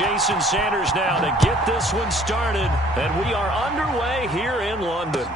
Jason Sanders now to get this one started. And we are underway here in London.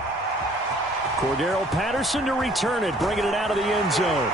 Cordero Patterson to return it, bringing it out of the end zone.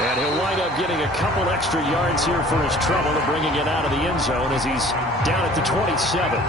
And he'll wind up getting a couple extra yards here for his trouble of bringing it out of the end zone as he's down at the 27.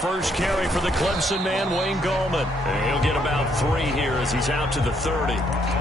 First carry for the Clemson man, Wayne Gallman. And he'll get about 3 here as he's out to the 30.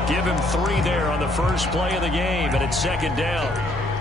Give him 3 there on the first play of the game, and it's second down.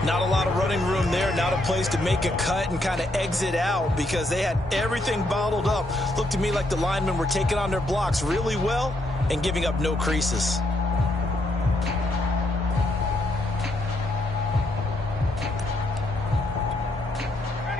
Not a lot of running room there, not a place to make a cut and kind of exit out because they had everything bottled up. Looked to me like the linemen were taking on their blocks really well and giving up no creases.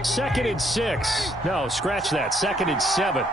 Second and 6. No, scratch that. Second and 7.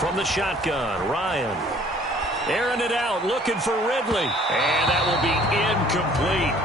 From the shotgun, Ryan. Airing it out, looking for Ridley. And that will be incomplete.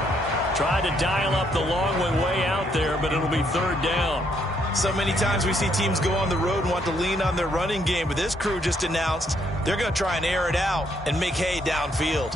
Tried to dial up the long way out there, but it'll be third down. So many times we see teams go on the road and want to lean on their running game, but this crew just announced they're going to try and air it out and make hay downfield.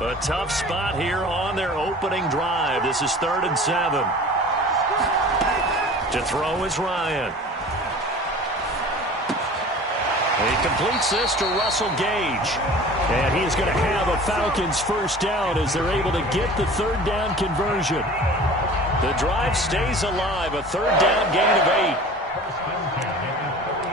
A tough spot here on their opening drive. This is 3rd and 7. To throw is Ryan. He completes this to Russell Gage. And he is going to have a Falcons first down as they're able to get the third down conversion. The drive stays alive. A third down gain of 8.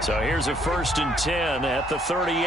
So here's a 1st and 10 at the 38.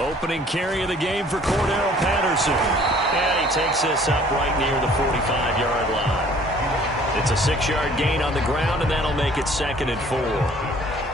Opening carry of the game for Cordero Patterson. And he takes this up right near the 45-yard line. It's a 6-yard gain on the ground, and that'll make it 2nd and 4.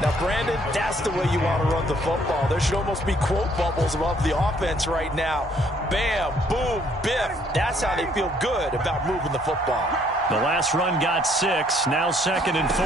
Now, Brandon, that's the way you want to run the football. There should almost be quote bubbles above the offense right now. Bam, boom, biff. That's how they feel good about moving the football. The last run got 6. Now 2nd and 4.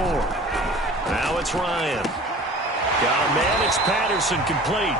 Now it's Ryan. Got a man. It's Patterson complete.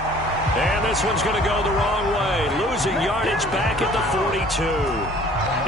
And this one's going to go the wrong way. Losing yardage back at the 42.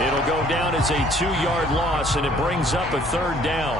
It'll go down as a 2-yard loss, and it brings up a third down.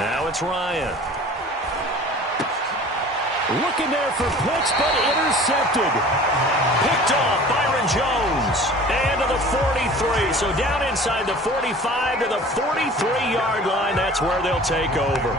Now it's Ryan. Looking there for Pitts, but intercepted. Picked off Byron Jones. And to the 43. So down inside the 45 to the 43-yard line. That's where they'll take over.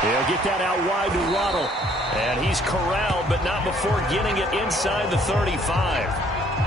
He'll get that out wide to Waddle. And he's corralled, but not before getting it inside the 35.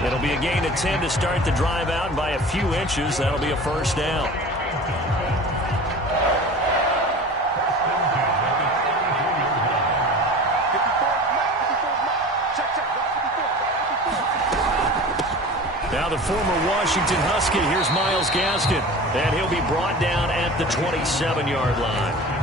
It'll be a gain of 10 to start the drive out, and by a few inches, that'll be a first down. Now the former Washington Husky, here's Myles Gaskin. And he'll be brought down at the 27-yard line.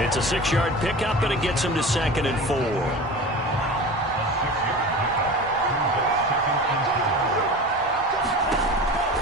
It's a 6-yard pickup, and it gets him to 2nd and 4.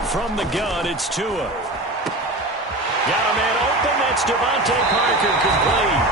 From the gun, it's Tua. Got a man open. That's Devontae Parker complete.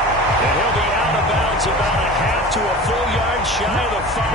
And he'll be out of bounds about a half to a full yard shy of the 5.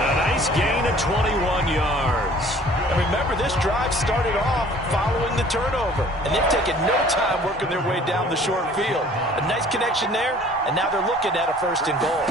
And a nice gain of 21 yards. And remember, this drive started off following the turnover. And they've taken no time working their way down the short field. A nice connection there, and now they're looking at a 1st and goal.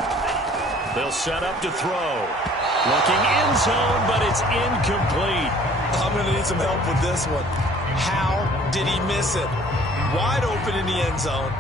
They'll set up to throw. Looking end zone, but it's incomplete. I'm going to need some help with this one. How did he miss it? Wide open in the end zone.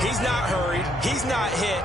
He's not hurried. He's not hit.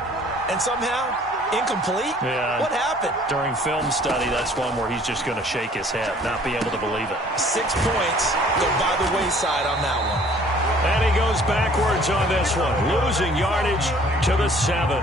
And somehow, Incomplete? Yeah. What happened? During film study, that's one where he's just going to shake his head, not be able to believe it. 6 points go by the wayside on that one. And he goes backwards on this one, losing yardage to the 7.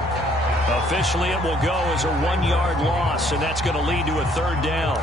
Officially, it will go as a 1-yard loss, and that's going to lead to a 3rd down.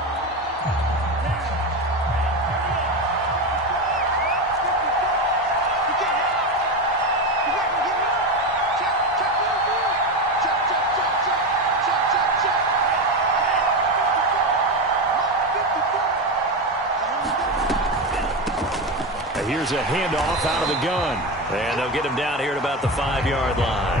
Here's a handoff out of the gun. And they'll get him down here at about the 5-yard line.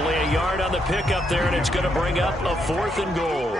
Only a yard on the pickup there, and it's going to bring up a 4th and goal.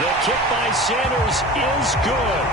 The kick by Sanders is good.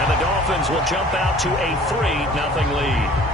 And the Dolphins will jump out to a 3-0 lead.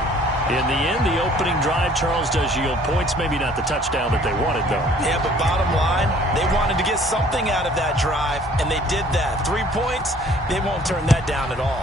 In the end, the opening drive, Charles, does yield points. Maybe not the touchdown that they wanted, though. Yeah, but bottom line, they wanted to get something out of that drive, and they did that. 3 points, they won't turn that down at all.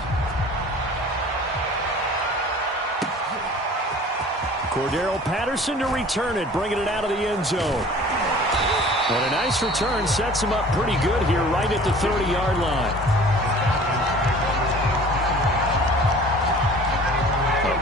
Cordero Patterson to return it, bringing it out of the end zone. And a nice return sets him up pretty good here right at the 30-yard line.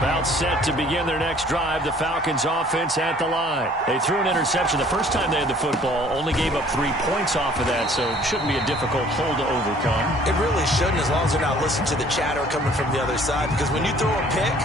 About set to begin their next drive. The Falcons offense at the line. They threw an interception the first time they had the football, only gave up 3 points off of that, so it shouldn't be a difficult hole to overcome. It really shouldn't, as long as they're not listening to the chatter coming from the other side, because when you throw a pick,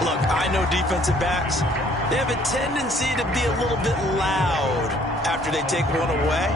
look, I know defensive backs, they have a tendency to be a little bit loud after they take one away,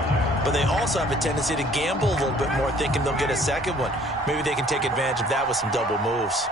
but they also have a tendency to gamble a little bit more, thinking they'll get a second one. Maybe they can take advantage of that with some double moves.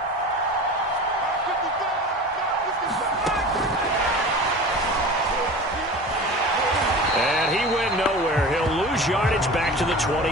Yardage back to the 29.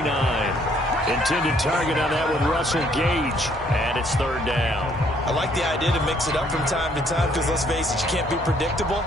Intended target on that one, Russell Gage. And it's 3rd down. I like the idea to mix it up from time to time because, let's face it, you can't be predictable.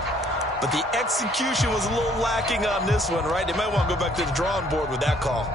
But the execution was a little lacking on this one, right? They might want to go back to the drawing board with that call.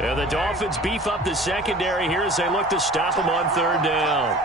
Yeah, the Dolphins beef up the secondary here as they look to stop them on 3rd down.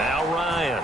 Now Ryan.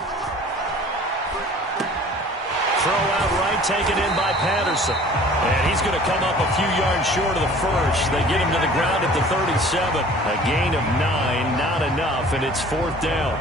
Throw out right, taken in by Patterson. And he's going to come up a few yards short of the first. They get him to the ground at the 37. A gain of 9, not enough, and it's 4th down.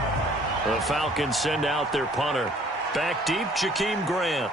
The Falcons send out their punter. Back deep, Jakeem Grant.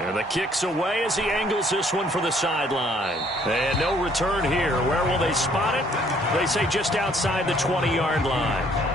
And the kick's away as he angles this one for the sideline. And no return here. Where will they spot it? They say just outside the 20-yard line.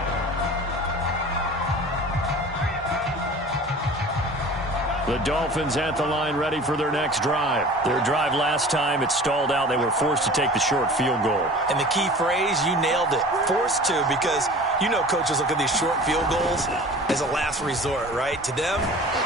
The Dolphins at the line ready for their next drive. Their drive last time, it stalled out. They were forced to take the short field goal. And the key phrase, you nailed it, forced to, because you know coaches look at these short field goals as a last resort, right? To them,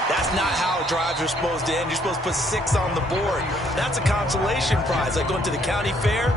that's not how drives are supposed to end. You're supposed to put 6 on the board. That's a consolation prize, like going to the county fair.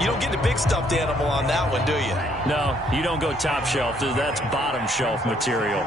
You don't get the big stuffed animal on that one, do you? No, you don't go top shelf. That's bottom shelf material.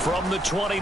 From the 29,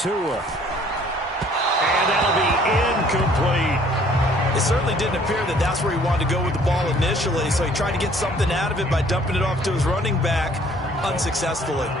Tua. And that'll be incomplete. It certainly didn't appear that that's where he wanted to go with the ball initially, so he tried to get something out of it by dumping it off to his running back unsuccessfully.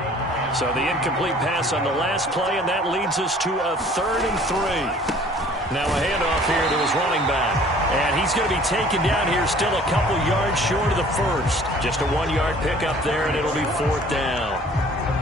So the incomplete pass on the last play, and that leads us to a 3rd and 3. Now a handoff here to his running back. And he's going to be taken down here still a couple yards short of the first. Just a 1-yard pickup there, and it'll be 4th down.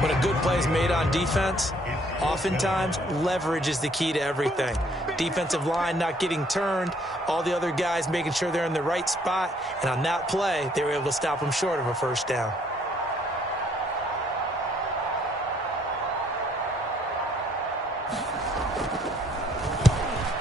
When a good play is made on defense, oftentimes leverage is the key to everything. Defensive line not getting turned, all the other guys making sure they're in the right spot, and on that play, they were able to stop them short of a 1st down.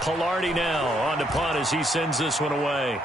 Pilardi now on to punt as he sends this one away.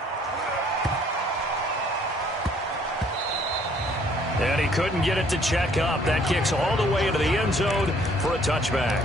And he couldn't get it to check up. That kicks all the way into the end zone for a touchback.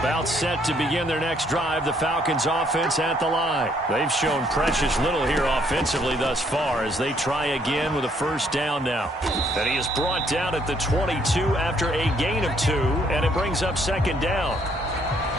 About set to begin their next drive, the Falcons offense at the line. They've shown precious little here offensively thus far as they try again with a first down now. And he is brought down at the 22 after a gain of 2, and it brings up second down.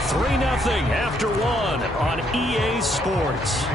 3-0 after 1 on EA Sports.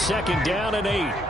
Second down and 8.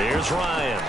Here's Ryan.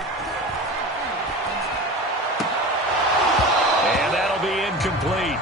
And that'll be incomplete.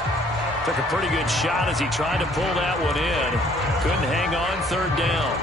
Took a pretty good shot as he tried to pull that one in. Couldn't hang on, third down.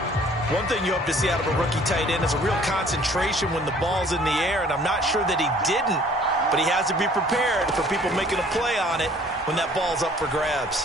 One thing you hope to see out of a rookie tight end is a real concentration when the ball's in the air, and I'm not sure that he didn't, but he has to be prepared for people making a play on it when that ball's up for grabs.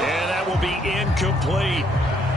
And that will be incomplete.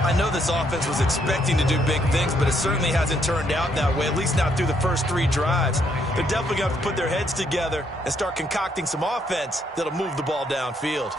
I know this offense was expecting to do big things, but it certainly hasn't turned out that way, at least not through the first 3 drives. They're definitely going to have to put their heads together and start concocting some offense that'll move the ball downfield.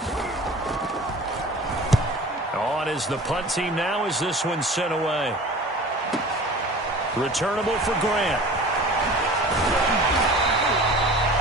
On is the punt team now as this one's sent away. Returnable for Grant.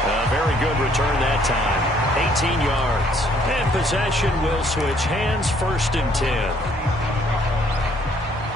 A very good return that time. 18 yards. And possession will switch hands, 1st and 10.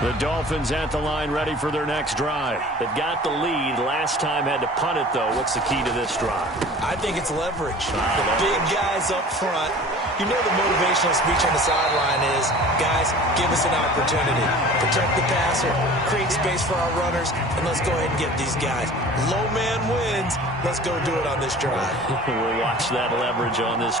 The Dolphins at the line ready for their next drive. They've got the lead. Last time had to punt it, though. What's the key to this drive? I think it's leverage. The big guys up front. You know the motivational speech on the sideline is, guys, give us an opportunity. Protect the passer, create space for our runners, and let's go ahead and get these guys. Low man wins. Let's go do it on this drive. We'll watch that leverage on this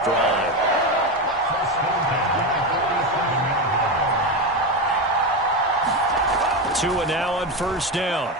drive. Tua now on first down.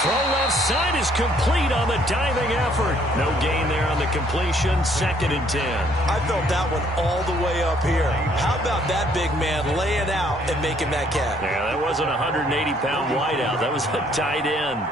Throw left side is complete on the diving effort. No gain there on the completion. 2nd and 10. I felt that one all the way up here. How about that big man laying out and making that catch? Yeah, that wasn't a 180-pound wideout. That was a tight end.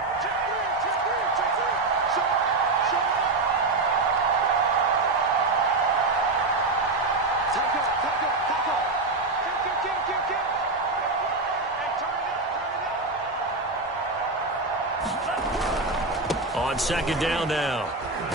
On second down now,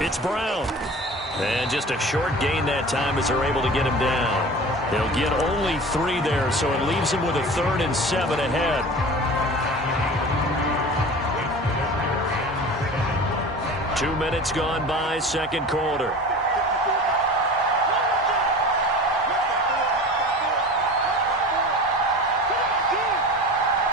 it's Brown. And just a short gain that time as they're able to get him down. They'll get only 3 there, so it leaves him with a 3rd and 7 ahead. Two minutes gone by, second quarter.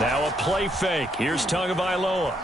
Now a play fake. Here's Tagovailoa.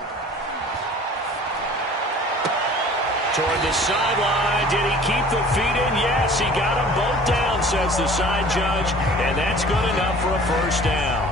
Toward the sideline. Did he keep the feet in? Yes, he got them both down, says the side judge. And that's good enough for a first down.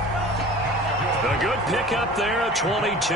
A good pickup there at 22.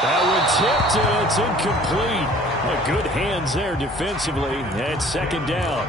That one tipped, and it's incomplete. Well, good hands there defensively. And second down.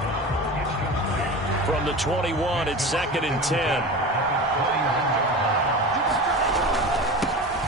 From the 21, it's 2nd and 10.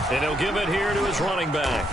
And he'll give it here to his running back.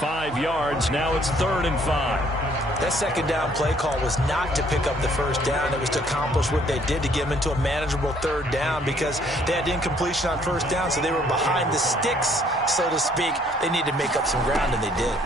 5 yards. Now it's 3rd and 5. That second down play call was not to pick up the first down. It was to accomplish what they did to get them into a manageable 3rd down because they had incompletion on first down, so they were behind the sticks, so to speak. They needed to make up some ground, and they did.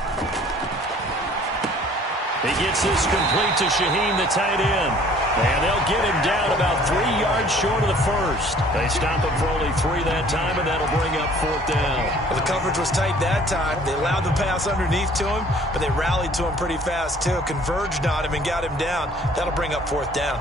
He gets this complete to Shaheen, the tight end. And they'll get him down about 3 yards short of the first. They stop him for only 3 that time, and that'll bring up 4th down. Well, the coverage was tight that time. They allowed the pass underneath to him, but they rallied to him pretty fast, too. Converged on him and got him down. That'll bring up 4th down.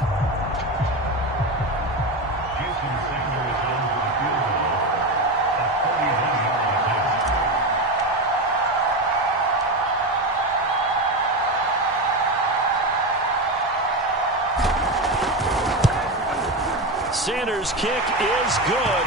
Sanders' kick is good,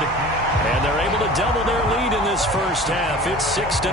and they're able to double their lead in this first half. It's 6-0.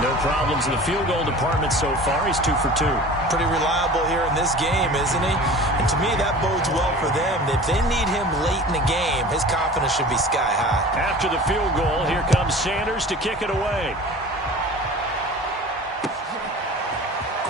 No problems in the field goal department so far. He's 2 for 2. Pretty reliable here in this game, isn't he? And to me, that bodes well for them. If they need him late in the game, his confidence should be sky high. After the field goal, here comes Sanders to kick it away.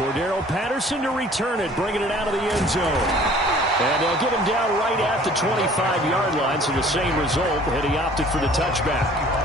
Cordero Patterson to return it, bringing it out of the end zone. And they'll get him down right at the 25-yard line, so the same result, and he opted for the touchback.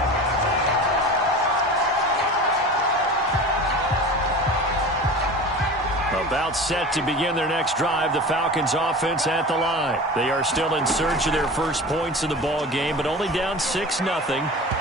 About set to begin their next drive, the Falcons offense at the line. They are still in search of their first points in the ball game, but only down 6-0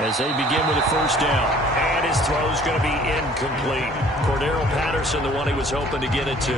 as they begin with a first down. And his throw's going to be incomplete. Cordero Patterson, the one he was hoping to get it to.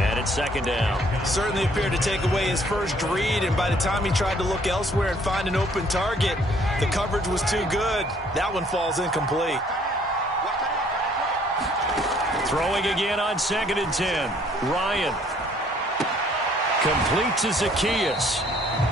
And it's second down. Certainly appeared to take away his first read, and by the time he tried to look elsewhere and find an open target, the coverage was too good. That one falls incomplete. Throwing again on 2nd and 10. Ryan. Complete to Zacchaeus.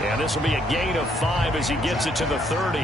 And this will be a gain of 5 as he gets it to the 30.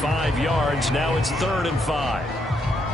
5 yards. Now it's 3rd and 5.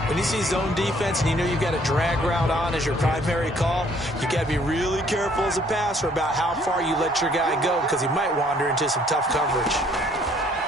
When you see zone defense and you know you've got a drag route on as your primary call, you got to be really careful as a passer about how far you let your guy go because he might wander into some tough coverage.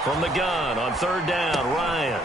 From the gun on 3rd down, Ryan.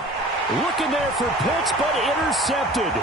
Looking there for Pitts, but intercepted.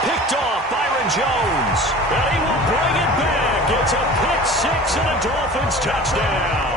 Picked off Byron Jones, and he will bring it back. It's a pick 6 and a Dolphins touchdown.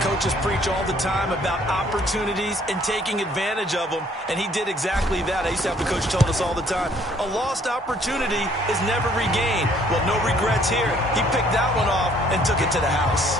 Coaches preach all the time about opportunities and taking advantage of them, and he did exactly that. I used to have the coach told us all the time, a lost opportunity is never regained. Well, no regrets here. He picked that one off and took it to the house.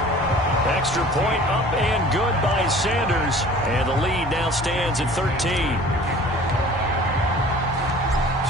Extra point up and good by Sanders, and the lead now stands at 13.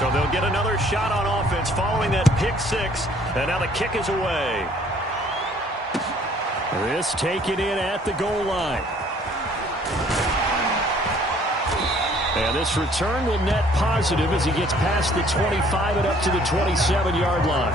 So they'll get another shot on offense following that pick 6. And now the kick is away. This taken in at the goal line. And this return will net positive as he gets past the 25 and up to the 27-yard line.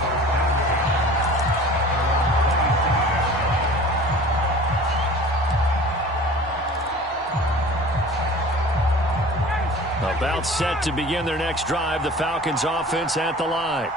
About set to begin their next drive, the Falcons offense at the line.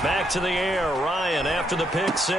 Back to the air, Ryan after the pick 6.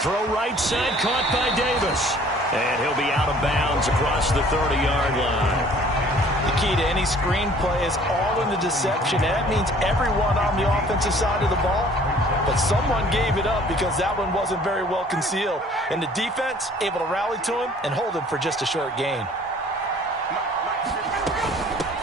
Throw right side, caught by Davis. And he'll be out of bounds across the 30-yard line. The key to any screenplay is all in the deception. And that means everyone on the offensive side of the ball. But someone gave it up because that one wasn't very well concealed. And the defense able to rally to him and hold him for just a short gain.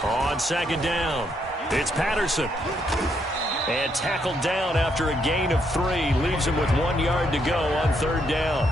On 2nd down, it's Patterson. And tackled down after a gain of 3. Leaves him with 1 yard to go on 3rd down.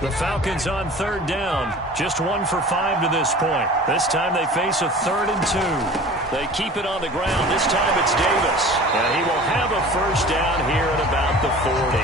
The Falcons on 3rd down. Just 1 for 5 to this point. This time they face a 3rd and 2. They keep it on the ground. This time it's Davis. And he will have a first down here at about the 40.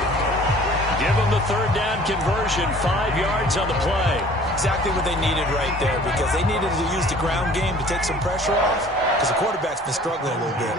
Give him the 3rd down conversion. 5 yards on the play. Exactly what they needed right there because they needed to use the ground game to take some pressure off because the quarterback's been struggling a little bit.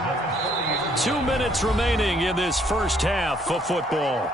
2 minutes remaining in this first half of football.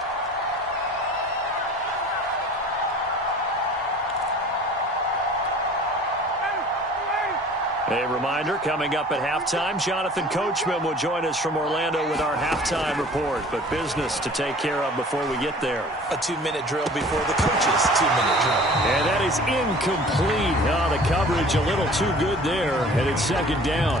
A reminder, coming up at halftime, Jonathan Coachman will join us from Orlando with our halftime report. But business to take care of before we get there. A 2-minute drill before the coach's 2-minute drill. And that is incomplete. The coverage a little too good there, and it's 2nd down.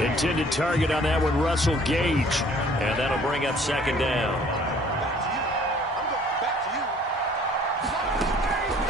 Intended target on that one, Russell Gage. And that'll bring up 2nd down.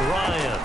Ryan.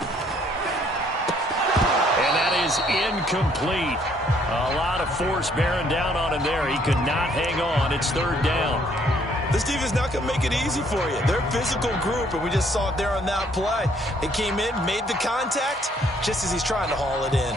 Incomplete. A lot of force bearing down on him there. He could not hang on. It's 3rd down. This defense not going to make it easy for you. They're a physical group, and we just saw it there on that play. They came in, made the contact, just as he's trying to haul it in.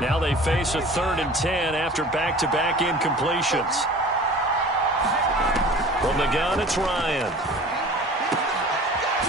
Now they face a 3rd and 10 after back-to-back incompletions. From the gun, it's Ryan.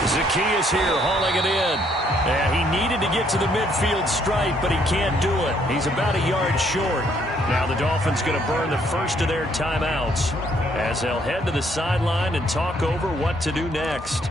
Zacchaeus here hauling it in. And he needed to get to the midfield stripe, but he can't do it. He's about a yard short. Now the Dolphins going to burn the first of their timeouts as they'll head to the sideline and talk over what to do next.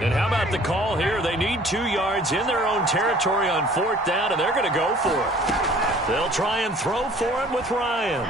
And how about the call here? They need 2 yards in their own territory on 4th down, and they're going to go for it. They'll try and throw for it with Ryan.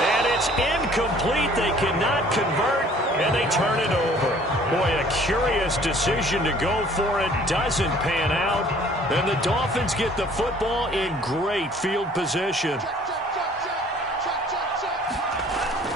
And it's incomplete. They cannot convert, and they turn it over. Boy, a curious decision to go for it. Doesn't pan out. And the Dolphins get the football in great field position.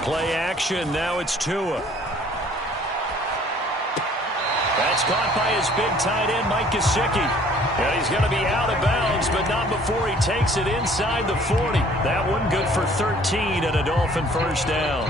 Play action. Now it's Tua. That's caught by his big tight end, Mike Gesicki. And he's going to be out of bounds, but not before he takes it inside the 40. That one good for 13 and a Dolphin first down.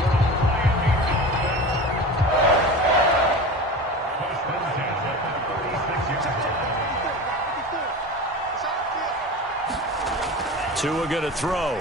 Tua going to throw.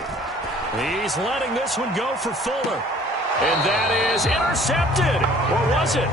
He's letting this one go for Fuller. And that is intercepted. Or was it?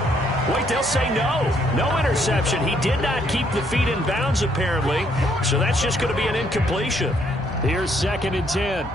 Wait, they'll say no. No interception. He did not keep the feet in bounds, apparently. So that's just going to be an incompletion. Here's 2nd and 10.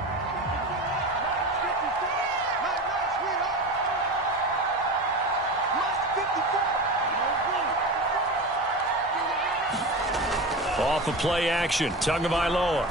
Off of play action. Tagovailoa.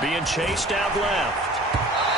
Being chased out left.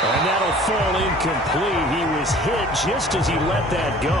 And that'll fall incomplete. He was hit just as he let that go.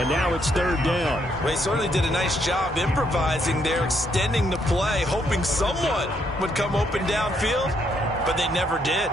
And now it's 3rd down. Well, he certainly did a nice job improvising there, extending the play, hoping someone would come open downfield, but they never did.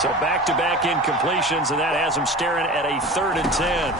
So back-to-back incompletions, and that has him staring at a 3rd and 10.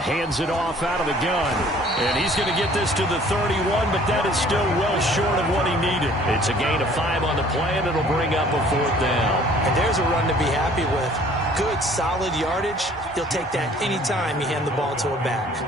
Hands it off out of the gun. And he's going to get this to the 31, but that is still well short of what he needed. It's a gain of 5 on the play, and it'll bring up a 4th down. And there's a run to be happy with. Good, solid yardage. He'll take that anytime you hand the ball to a back.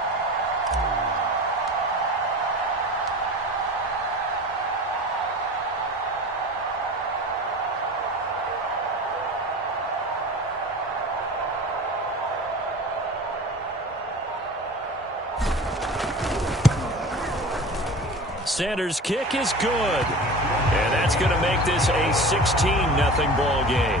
Sanders' kick is good. And that's going to make this a 16-0 ball game.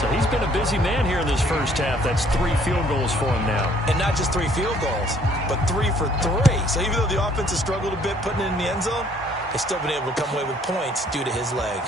So he's been a busy man here in this first half. That's 3 field goals for him now. And not just 3 field goals, but 3 for 3. So even though the offense has struggled a bit putting it in the end zone, they've still been able to come away with points due to his leg.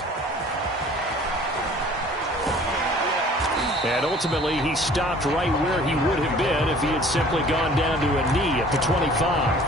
And ultimately, he stopped right where he would have been if he had simply gone down to a knee at the 25.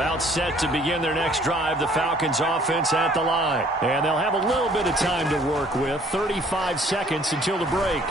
About set to begin their next drive, the Falcons offense at the line. And they'll have a little bit of time to work with, 35 seconds until the break.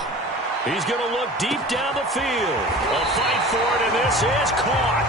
He's going to look deep down the field. A fight for it, and this is caught.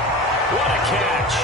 What a catch.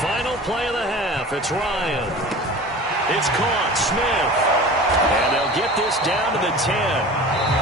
Final play of the half. It's Ryan. It's caught. Smith. And they'll get this down to the 10.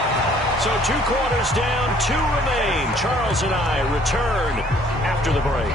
So 2 quarters down, 2 remain. Charles and I return after the break.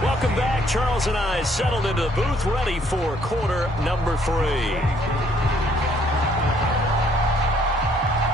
Welcome back. Charles and I settled into the booth, ready for quarter number 3.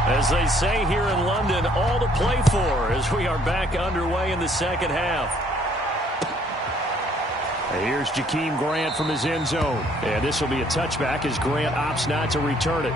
As they say here in London, all to play for as we are back underway in the second half. And here's Jakeem Grant from his end zone. And this will be a touchback as Grant opts not to return it.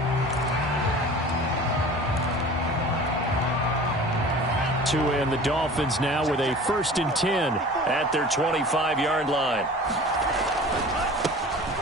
And the Dolphins now with a 1st and 10 at their 25-yard line.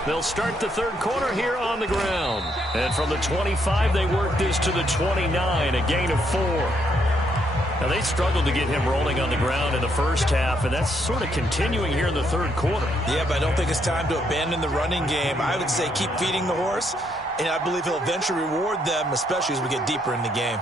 They'll start the 3rd quarter here on the ground. And from the 25, they work this to the 29, a gain of 4. Now, they struggled to get him rolling on the ground in the first half, and that's sort of continuing here in the 3rd quarter. Yeah, but I don't think it's time to abandon the running game. I would say keep feeding the horse, and I believe he'll eventually reward them, especially as we get deeper in the game.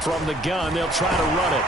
From the gun, they'll try to run it.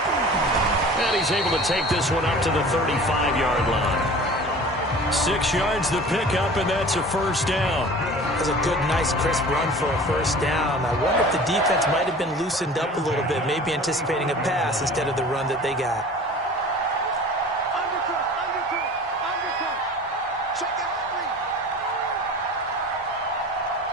And he's able to take this one up to the 35-yard line. 6 yards the pickup, and that's a 1st down. That's a good, nice, crisp run for a 1st down. I wonder if the defense might have been loosened up a little bit, maybe anticipating a pass instead of the run that they got.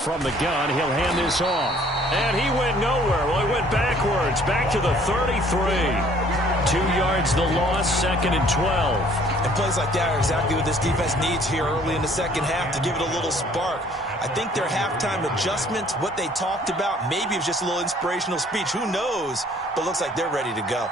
From the gun, he'll hand this off. And he went nowhere. Well, he went backwards, back to the 33. 2 yards the loss, 2nd and 12. And plays like that are exactly what this defense needs here early in the second half to give it a little spark. I think their halftime adjustments, what they talked about, maybe it was just a little inspirational speech. Who knows? But looks like they're ready to go.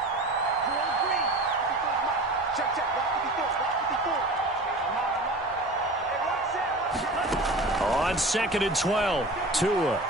On 2nd and 12, Tua.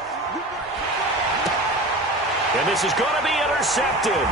And this is going to be intercepted.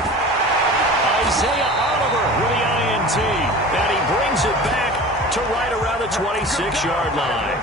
Isaiah Oliver with the INT. And he brings it back to right around the 26-yard line.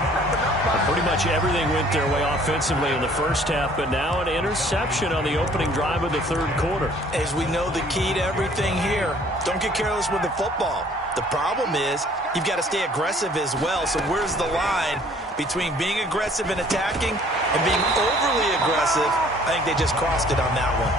Pretty much everything went their way offensively in the first half, but now an interception on the opening drive of the third quarter. As we know, the key to everything here, don't get careless with the football. The problem is you've got to stay aggressive as well. So where's the line between being aggressive and attacking and being overly aggressive? I think they just crossed it on that one.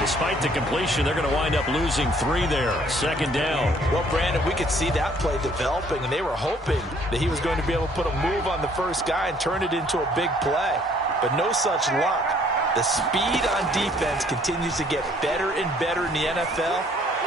Despite the completion, they're going to wind up losing 3 there. 2nd down. Well, Brandon, we could see that play developing, and they were hoping that he was going to be able to put a move on the first guy and turn it into a big play. But no such luck. The speed on defense continues to get better and better in the NFL.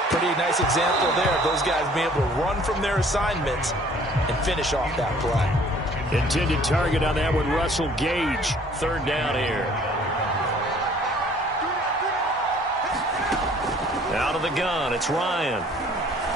Pretty nice example there of those guys being able to run from their assignments and finish off that play. Intended target on that one, Russell Gage. 3rd down here. Out of the gun, it's Ryan.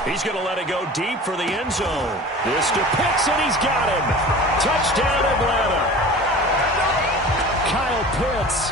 He's going to let it go deep for the end zone. This to Pitts, and he's got him. Touchdown, Atlanta. Kyle Pitts,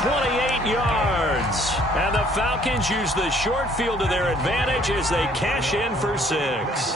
28 yards. And the Falcons use the short field to their advantage as they cash in for 6.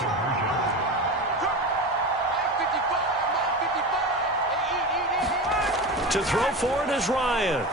To throw for it is Ryan.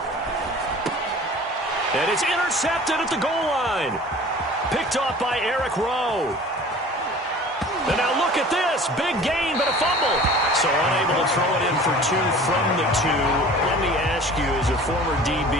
And it's intercepted at the goal line. Picked off by Eric Rowe. And now look at this. Big gain, but a fumble. So unable to throw it in for 2 from the 2. Let me ask you, as a former DB,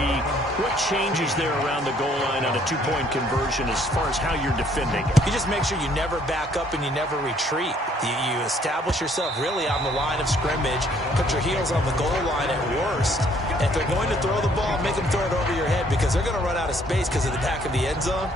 what changes there around the goal line on a 2-point conversion as far as how you're defending? You just make sure you never back up and you never retreat. You establish yourself really on the line of scrimmage. Put your heels on the goal line at worst. And if they're going to throw the ball, make them throw it over your head because they're going to run out of space because of the back of the end zone.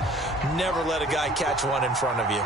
Never let a guy catch one in front of you.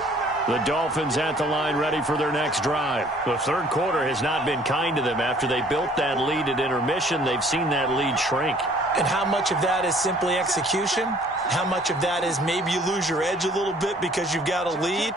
The Dolphins at the line ready for their next drive. The third quarter has not been kind to them. After they built that lead at intermission, they've seen that lead shrink. And how much of that is simply execution? How much of that is maybe you lose your edge a little bit because you've got a lead?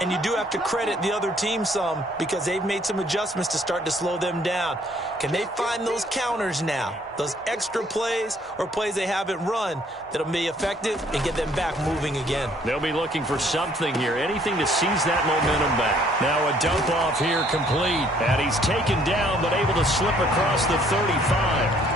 And you do have to credit the other team some because they've made some adjustments to start to slow them down. Can they find those counters now, those extra plays or plays they haven't run that'll be effective and get them back moving again? They'll be looking for something here, anything to seize that momentum back. Now a dump off here complete. And he's taken down but able to slip across the 35.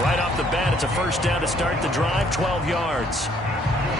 Right off the bat, it's a first down to start the drive, 12 yards.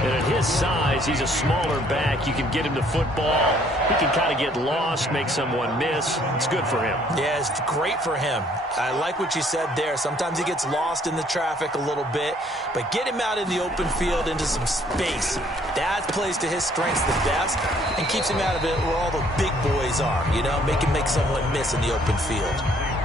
And at his size, he's a smaller back. You can get him to football. He can kind of get lost, make someone miss. It's good for him. Yeah, it's great for him. I like what you said there. Sometimes he gets lost in the traffic a little bit, but get him out in the open field into some space. That plays to his strengths the best and keeps him out of it where all the big boys are, you know, make someone miss in the open field.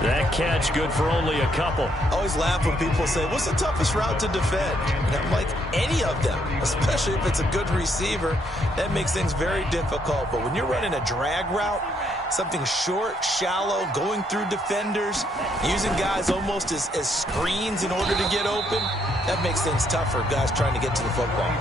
That catch good for only a couple. I always laugh when people say, what's the toughest route to defend? And I'm like, any of them, especially if it's a good receiver. That makes things very difficult. But when you're running a drag route, something short, shallow, going through defenders, using guys almost as screens in order to get open, that makes things tough for guys trying to get to the football.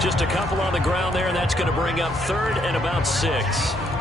Just a couple on the ground there, and that's going to bring up 3rd and about 6.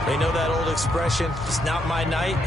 They know that old expression, it's not my night.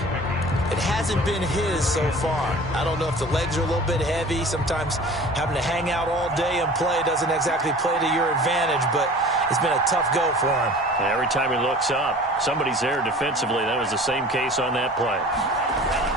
It hasn't been his so far. I don't know if the legs are a little bit heavy. Sometimes having to hang out all day and play doesn't exactly play to your advantage, but it's been a tough go for him. Every time he looks up, somebody's there defensively. That was the same case on that play.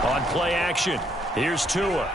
On play action, here's Tua.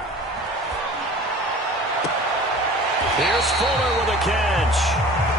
Here's Fuller with a catch.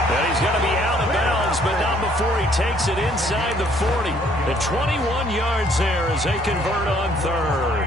And he's going to be out of bounds, but not before he takes it inside the 40. At 21 yards there as they convert on 3rd.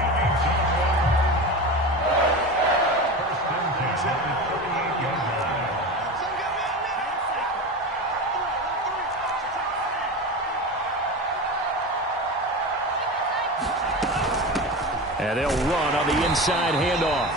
And they'll run on the inside handoff.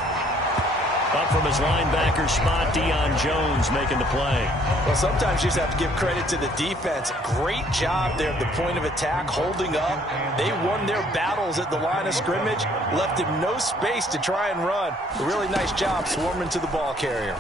Up from his linebacker spot, Deion Jones making the play. Well, sometimes you just have to give credit to the defense. Great job there at the point of attack, holding up. They won their battles at the line of scrimmage, left him no space to try and run. A really nice job swarming to the ball carrier.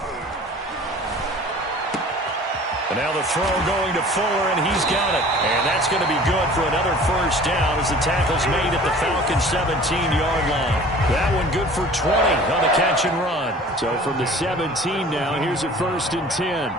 And now the throw going to Fuller, and he's got it. And that's going to be good for another first down as the tackle's made at the Falcons' 17-yard line. That one good for 20 on the catch and run. So from the 17 now, here's a 1st and 10.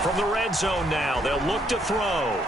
From the red zone now, they'll look to throw.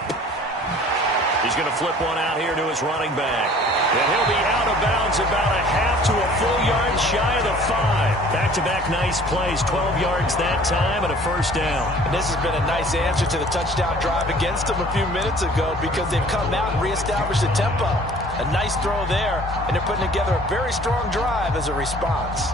He's going to flip one out here to his running back. And he'll be out of bounds about a half to a full yard shy of the 5. Back-to-back nice plays, 12 yards that time and a first down. And this has been a nice answer to the touchdown drive against them a few minutes ago because they've come out and reestablished the tempo. A nice throw there, and they're putting together a very strong drive as a response.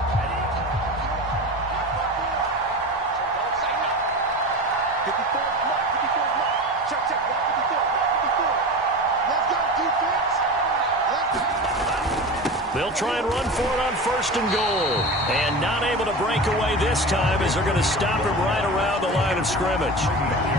They'll try and run for it on 1st and goal. And not able to break away this time as they're going to stop him right around the line of scrimmage.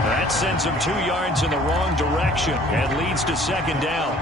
That sends him 2 yards in the wrong direction and leads to 2nd down.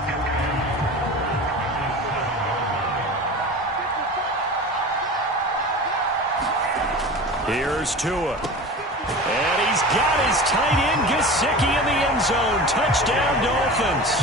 Here's Tua. And he's got his tight end Gesicki in the end zone. Touchdown, Dolphins.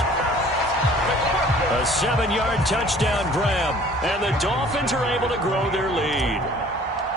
A 7-yard touchdown grab, and the Dolphins are able to grow their lead.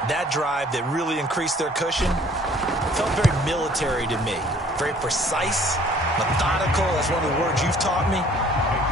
That drive that really increased their cushion felt very military to me. Very precise, methodical. That's one of the words you've taught me.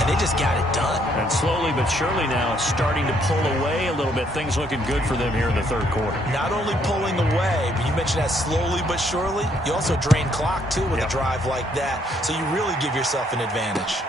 And they just got it done. And slowly but surely now it's starting to pull away a little bit. Things looking good for them here in the 3rd quarter. Not only pulling away, but you mentioned that slowly but surely. You also drain clock, too, with a drive like that. So you really give yourself an advantage.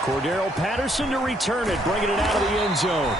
Cordero Patterson to return it, bringing it out of the end zone.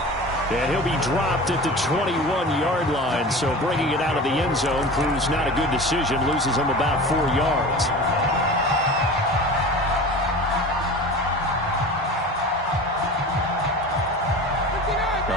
And he'll be dropped at the 21-yard line. So bringing it out of the end zone proves not a good decision. Loses him about 4 yards.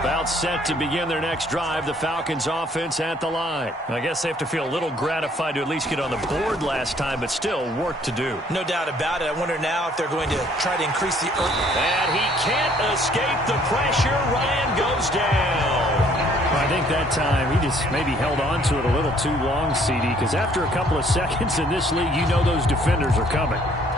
About set to begin their next drive, the Falcons offense at the line. I guess they have to feel a little gratified to at least get on the board last time, but still work to do. No doubt about it. I wonder now if they're going to try to increase the... And he can't escape the pressure. Ryan goes down. I think that time he just maybe held on to it a little too long, CD, because after a couple of seconds in this league, you know those defenders are coming.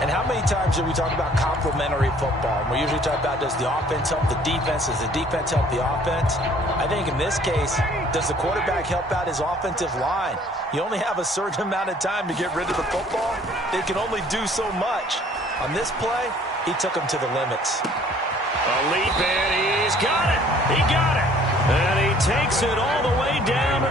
And how many times do we talk about complementary football? We usually talk about, does the offense help the defense? Does the defense help the offense? I think in this case, does the quarterback help out his offensive line? You only have a certain amount of time to get rid of the football. They can only do so much. On this play, he took them to the limits. A leap, and he's got it. He got it. And he takes it all the way down to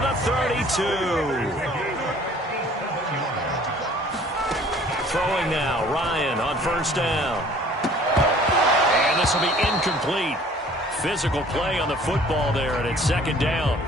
the 32. Throwing now, Ryan on 1st down. And this will be incomplete. Physical play on the football there, and it's 2nd down.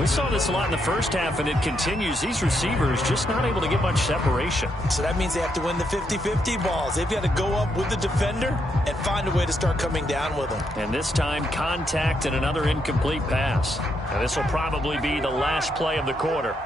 We saw this a lot in the first half, and it continues. These receivers just not able to get much separation. So that means they have to win the 50-50 balls. They've got to go up with the defender and find a way to start coming down with them. And this time, contact and another incomplete pass. And this will probably be the last play of the quarter.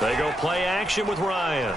They go play action with Ryan.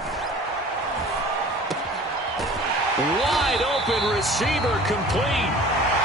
Wide open receiver complete.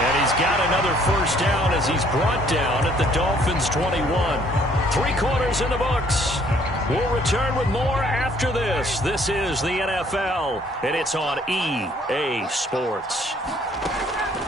And he's got another first down as he's brought down at the Dolphins 21. 3 quarters in the books. We'll return with more after this. This is the NFL, and it's on EA Sports.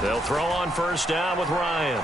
They'll throw on 1st down with Ryan.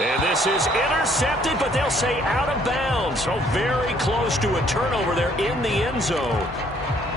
And this is intercepted, but they'll say out of bounds. So very close to a turnover there in the end zone.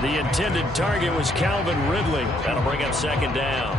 The intended target was Calvin Ridley. That'll bring up 2nd down.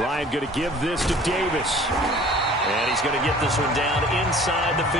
Ryan going to give this to Davis. And he's going to get this one down inside the 15.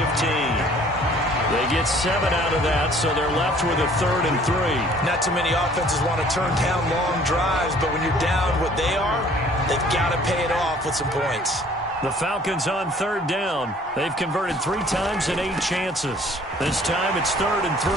They get 7 out of that, so they're left with a 3rd and 3. Not too many offenses want to turn down long drives, but when you're down what they are, they've got to pay it off with some points. The Falcons on 3rd down. They've converted 3 times in 8 chances. This time it's 3rd and 3.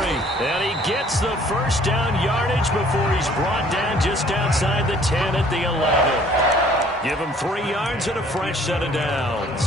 And he gets the first down yardage before he's brought down just outside the 10 at the 11. Give him 3 yards and a fresh set of downs.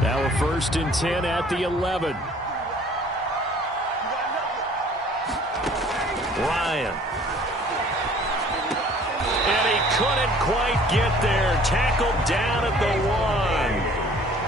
Now a 1st and 10 at the 11. Ryan. And he couldn't quite get there. Tackled down at the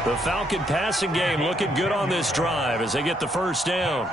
1. The Falcon passing game looking good on this drive as they get the first down.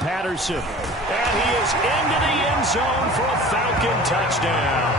Patterson. And he is into the end zone for a Falcon touchdown.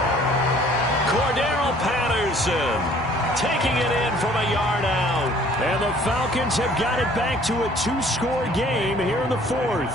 Cordero Patterson taking it in from a yard out. And the Falcons have got it back to a 2-score game here in the 4th.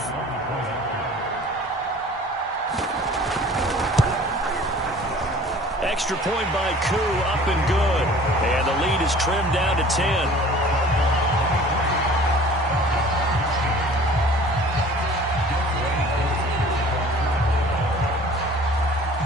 Extra point by Koo, up and good. And the lead is trimmed down to 10.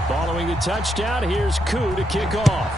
Following the touchdown, here's Koo to kick off.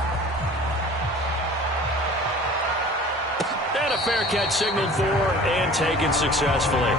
And a fair catch signaled for and taken successfully.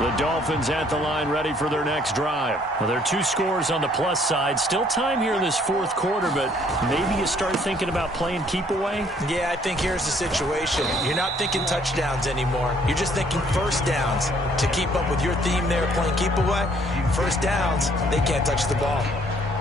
The Dolphins at the line ready for their next drive. Well, there are 2 scores on the plus side. Still time here in this 4th quarter, but maybe you start thinking about playing keep away? Yeah, I think here's the situation. You're not thinking touchdowns anymore. You're just thinking first downs. To keep up with your theme there, playing keep away, first downs, they can't touch the ball.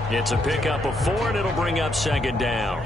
It's a pickup of 4, and it'll bring up 2nd down.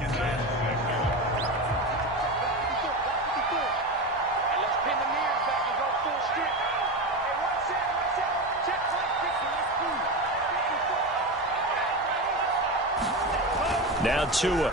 Now Tua.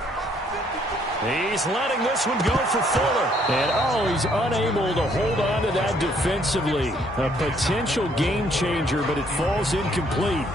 He's letting this one go for Fuller. And, he's unable to hold on to that defensively. A potential game changer, but it falls incomplete.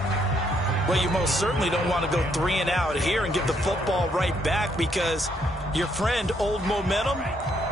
Well, you most certainly don't want to go 3 and out here and give the football right back because your friend, Old Momentum,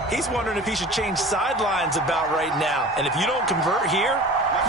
he's wondering if he should change sidelines about right now. And if you don't convert here,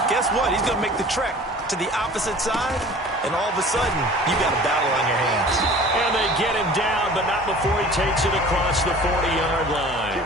guess what? He's going to make the trek to the opposite side, and all of a sudden, you got a battle on your hands. And they get him down, but not before he takes it across the 40-yard line.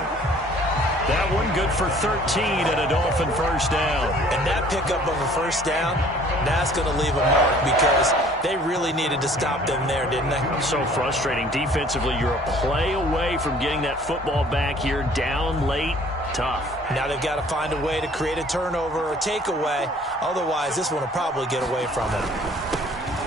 That one good for 13 and a Dolphin first down. And that pickup of a first down, that's going to leave a mark because they really needed to stop them there, didn't they? So frustrating. Defensively, you're a play away from getting that football back here down late. Tough. Now they've got to find a way to create a turnover or a takeaway. Otherwise, this one will probably get away from them.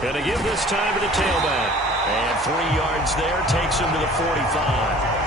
Going to give this time to the tailback. And 3 yards there takes him to the 45.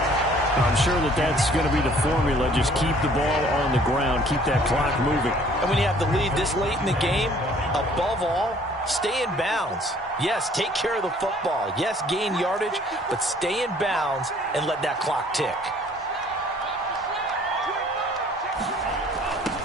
I'm sure that's going to be the formula. Just keep the ball on the ground. Keep that clock moving. And when you have the lead this late in the game, above all, stay in bounds. Yes, take care of the football. Yes, gain yardage, but stay in bounds and let that clock tick.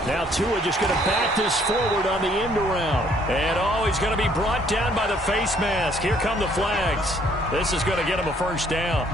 Now Tua just going to back this forward on the end around. And he's going to be brought down by the face mask. Here come the flags. This is going to get him a first down.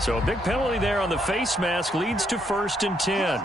So a big penalty there on the face mask leads to 1st and 10.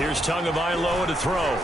Here's Tagovailoa to throw.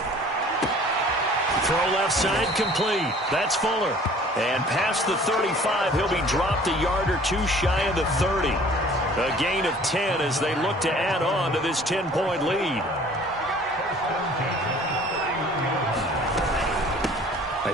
Throw left side complete. That's Fuller. And past the 35, he'll be dropped a yard or 2 shy of the 30. A gain of 10 as they look to add on to this 10-point lead.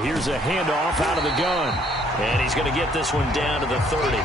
Here's a handoff out of the gun. And he's going to get this one down to the 30.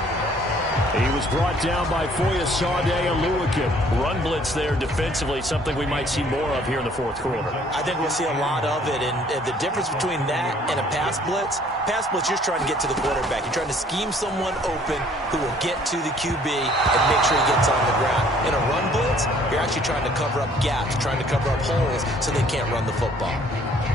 He was brought down by Foyesade Oluokun. Run blitz there defensively, something we might see more of here in the 4th quarter. I think we'll see a lot of it. And the difference between that and a pass blitz, you're just trying to get to the quarterback. You're trying to scheme someone open who will get to the QB and make sure he gets on the ground. In a run blitz, you're actually trying to cover up gaps, trying to cover up holes so they can't run the football.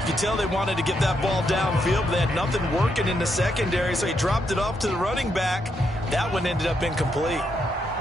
You could tell they wanted to get that ball downfield, but they had nothing working in the secondary, so he dropped it off to the running back. That one ended up incomplete.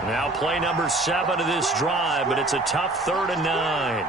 Now play number 7 of this drive, but it's a tough 3rd and 9.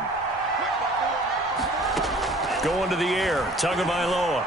Going to the air, Tagovailoa.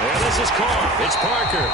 And this is caught. It's Parker.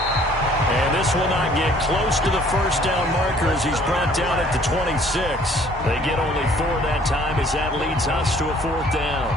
And this will not get close to the first down marker as he's brought down at the 26. They get only 4 that time as that leads us to a 4th down.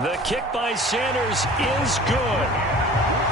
The kick by Sanders is good.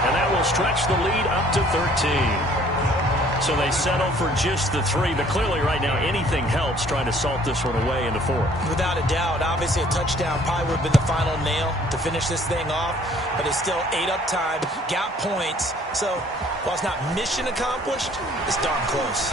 And that will stretch the lead up to 13. So they settle for just the 3. But clearly right now anything helps trying to salt this one away into 4. Without a doubt. Obviously a touchdown probably would have been the final nail to finish this thing off. But it's still ate up time. Got points. So while it's not mission accomplished, it's darn close.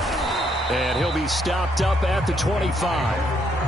And he'll be stopped up at the 25.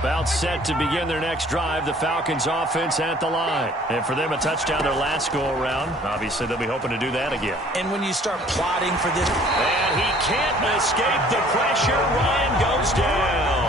About set to begin their next drive. The Falcons offense at the line. And for them, a touchdown their last go-around. Obviously, they'll be hoping to do that again. And when you start plotting for this... And he can't escape the pressure. Ryan goes down.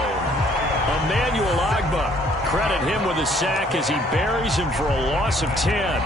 Emmanuel Ogbah. Credit him with a sack as he buries him for a loss of 10.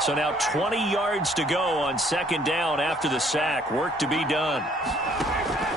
So now 20 yards to go on 2nd down after the sack. Work to be done.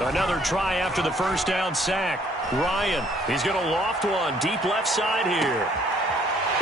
Another try after the first down sack. Ryan, he's going to loft one deep left side here.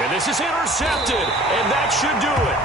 And this is intercepted, and that should do it.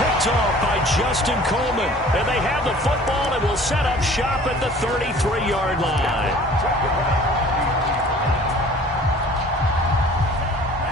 Picked off by Justin Coleman. And they have the football and will set up shop at the 33-yard line.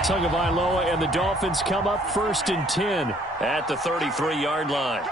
Tagovailoa and the Dolphins come up 1st and 10 at the 33-yard line.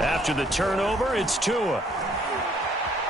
After the turnover, it's Tua.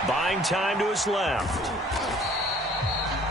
Buying time to his left.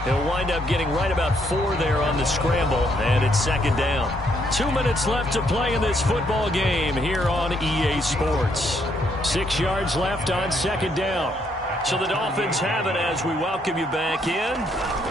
He'll wind up getting right about 4 there on the scramble, and it's 2nd down. 2 minutes left to play in this football game here on EA Sports. 6 yards left on 2nd down. So the Dolphins have it as we welcome you back in.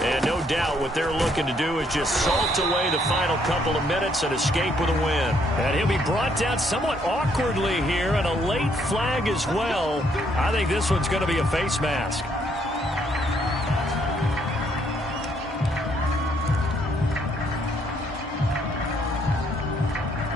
And no doubt what they're looking to do is just salt away the final couple of minutes and escape with a win. And he'll be brought down somewhat awkwardly here, and a late flag as well. I think this one's going to be a face mask.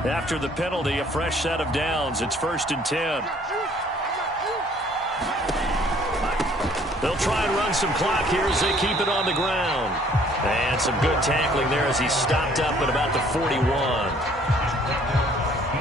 After the penalty, a fresh set of downs. It's 1st and 10. They'll try and run some clock here as they keep it on the ground. And some good tackling there as he's stopped up at about the 41.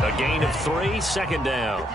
A gain of 3, 2nd down.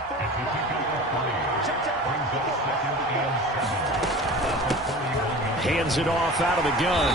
Hands it off out of the gun.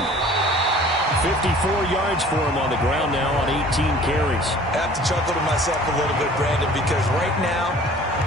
54 yards for him on the ground now on 18 carries. I have to chuckle to myself a little bit, Brandon, because right now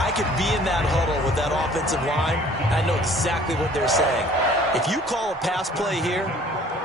I could be in that huddle with that offensive line. I know exactly what they're saying. If you call a pass play here,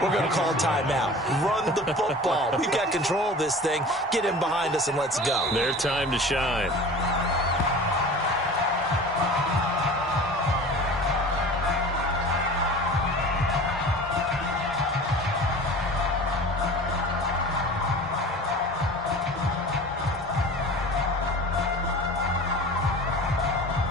we're going to call timeout. Run the football. We've got control of this thing. Get him behind us and let's go. Their time to shine.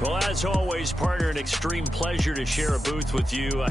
Well, as always, partner, an extreme pleasure to share a booth with you.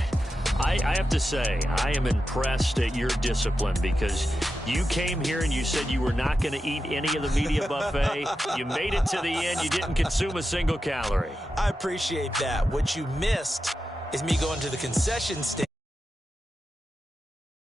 I have to say, I am impressed at your discipline because you came here and you said you were not going to eat any of the media buffet. You made it to the end. You didn't consume a single calorie. I appreciate that. What you missed is me going to the concession stand